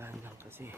dahan lang kasi.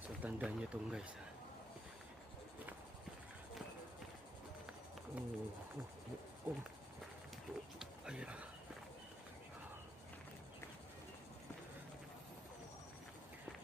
So tandaan nyo itong guys ha. Oh, oh, oh, oh. Ayan.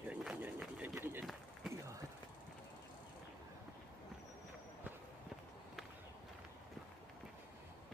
Yan. Yan.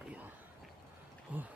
Ayan. Oh.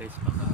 Guys, baka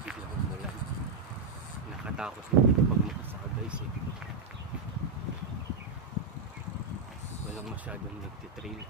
biglang umulan. Nakatakot na dito pag makasaka guys eh. Walang masyadong nagtitrail.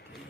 Okay.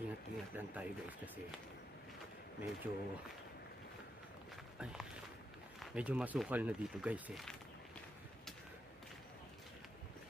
Ingat-ingat lang tayo guys kasi medyo masukal na dito guys eh.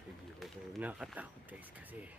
Medyo nakatakot guys kasi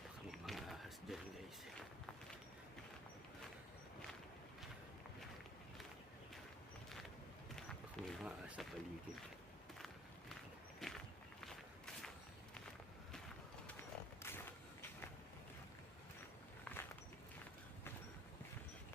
baka may mga ahas dyan guys. Baka may mga ahas sa paligid.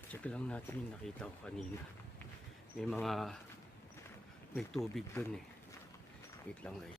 Check lang natin yung nakita ko kanina. May tubig dun eh. Wait lang guys.